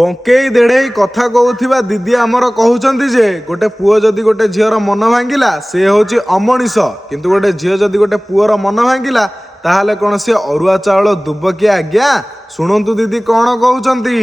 बंकेई देड़े कथा कहूथिबा दीदी आमर कहउचंती जे गोटे पुओ जदि गोटे झीर मन भांगिला से होची अमनिष किंतु गोटे झील जदि गोटे पुओर मन भांगिला ताहले कौन से अरुआ चाउल दुब कि आज्ञा शुणु दीदी कौन कहउचंती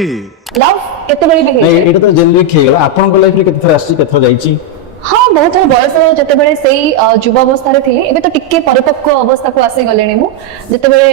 लव केतेबेले भी नहीं हेइ एटा तो जेनरिक हेगला आपन को लाइफ रे केते थर आसी केते थर जाईची हाँ बहुत थोड़ा बयस जितेबाला से युवावस्था थी एबे तो टिके परिपक्व अवस्था को आसी गले मु जितेबाला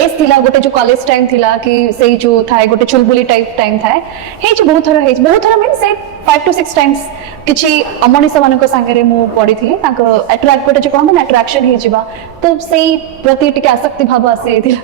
एज थिला गोटे जो कॉलेज टाइम थिला कि से जो थाए गोटे चुलबुली टाइप टाइम थाए हे जो बहुत थोड़ा मीन से 5 to 6 टाइम्स किछि अमनिष मानक संगे मु पड़ी थी ताको अट्रैक्ट गोटे जो कहन अट्रैक्शन हे जिबा तो सेही प्रति टिके आसक्ति भाव आसी थिला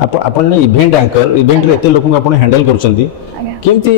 आपन इवेंट एंकर इवेंट रे एते लोक आपन हैंडल करचंती केमती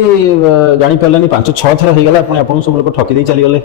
जानि परलानी 5-6 थर हेगला आपन आपन सब लोक ठकी दे चली गले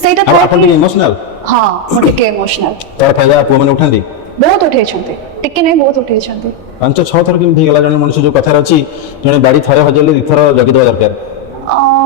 सेटा अब आपन टिके इमोशनल हां मोटे के इमोशनल तार फायदा पुओ माने उठांदी बहुत उठे छंती टिके नहीं बहुत उठे छंती 5-6 थर केमती हेगला जने मनुष्य जो कथा अछि जने बाड़ी थरे हजले दिथर जगी दवा दरकार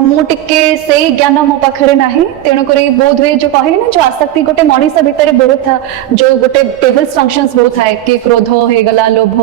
मु टिके से ज्ञान मो पाखरे नाही तेणु करी बोध हुए जो कहले ना जो आसक्ति गोटे मनीष भितर बहुत था जो गोटे डेविल्स फंक्शंस बहुत थाए कि क्रोध हे गला लोभ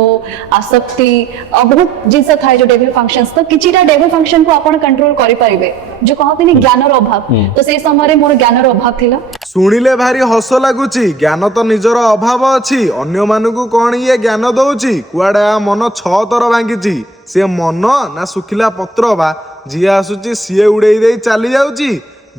आसक्ति बहुत जिंस थाए जो डेविल फंक्शंस तो किछिटा डेविल फंक्शन को आपण कंट्रोल करि परिबे जो कहते ज्ञानर अभाव तो से समय मोर ज्ञानर अभाव थिला शुणिले भारी हस लगुची ज्ञान तो निजर अभाव अछि अन्य मानकु कोन ये ज्ञान दउची कुआडा मन 6 तर भांगिची से मन ना सुखिला पत्र बा जी आसुची सीए उड़ेई दे चली जाउची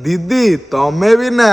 दीदी तमे भी ना।